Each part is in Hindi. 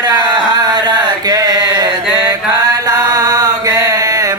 संकर हर के देख लोगे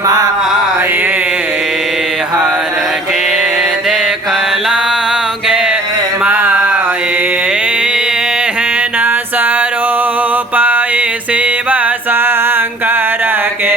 माए हर के देख लोगे माए है न स्वरूप शिव शंकर के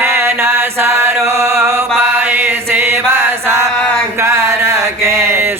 है न स्वरूप शिव शंकर के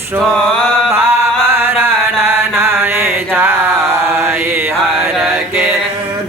शोभा वर्णन जाय हर के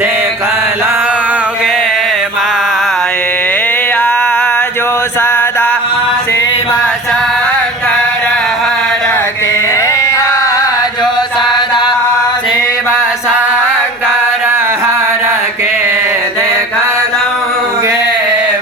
देख लोगे माए आजो सदा शिव शंकर हर के आजो सदा शिव शंकर हर के देख लोगे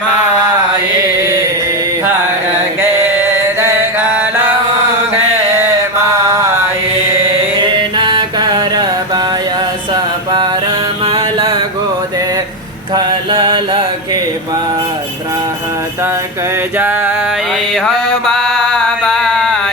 माए हर के देख लोगे माए न कर बयस परम लगो दे खलल के पाद्रह तक जाए हो बाबा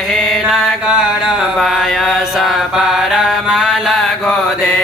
हे न कर बयस परम लगो दे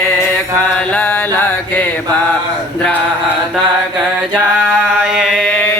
खलल के पाद्रह तक जाए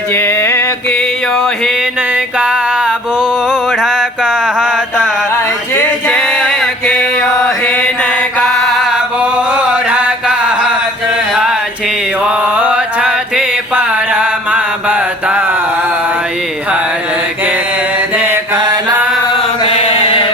जे कियो हिन का बूढ़ कहता जे कियो हिन का बूढ़ कहत अछि ओ छथि परम बताए हर के देख लोगे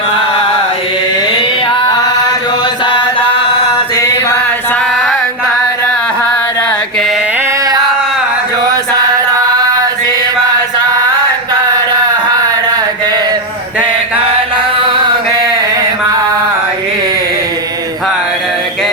माए आजो सदा शिव शंकर हर के आजो सदा शिव शंकर हर के देख लोगे माए हर के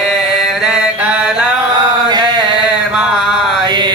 देख लोगे माए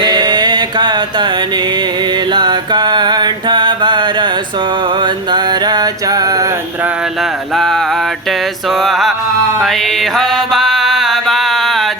देखत नीलकंठ बर सुंदर चंद्र ललाट सोहाई हो बाबा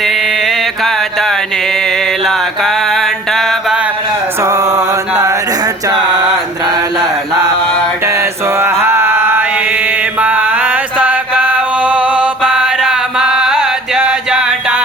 देखत नीलकंठ बर सुंदर चंद्र ललाट सोहाई मस्तक ऊपर मध्य जटा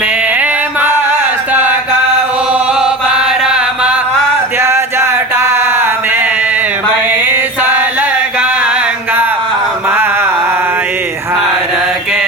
में मस्तक ऊपर मध्य जटा में बैसल गंगा माए हर के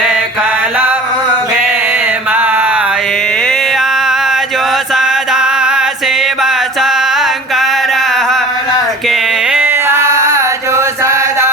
देख लोगे माए आजो सदा शिव शंकर हर के आजो सदा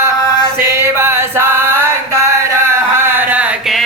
शिव शंकर हर के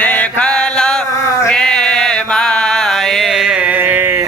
देख लोगे माए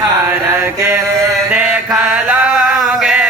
हर के देख लोगे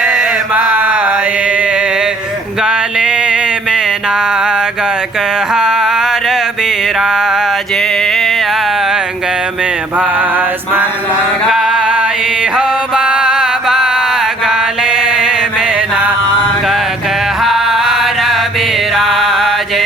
माए गले में नागक हार विराजे अंग में भस्म लगाई हो बाबा गले में नागक हार विराजे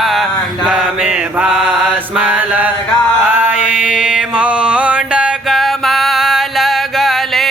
अंग में भस्म लगाई मोंडक माल गले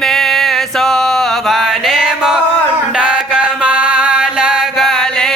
में शोभने मोंडक माल गले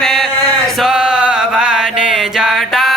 में शोभने जटा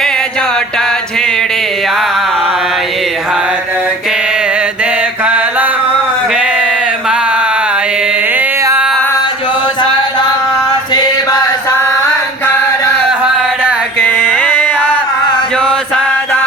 के जोट छिड़ी आए हर के देख लोगे माए आजो सदा शिव शंकर हर के आजो सदा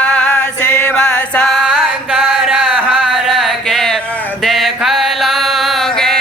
शिव शंकर हर के देख लोगे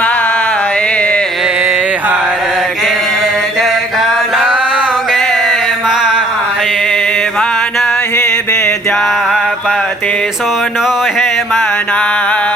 माए हर के देख लोगे माए मन ही विद्यापति सुनो है मना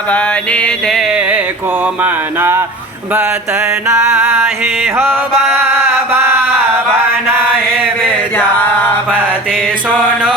बलि देखो मना बतना ही हो बाबा बना है विद्यापति सुनो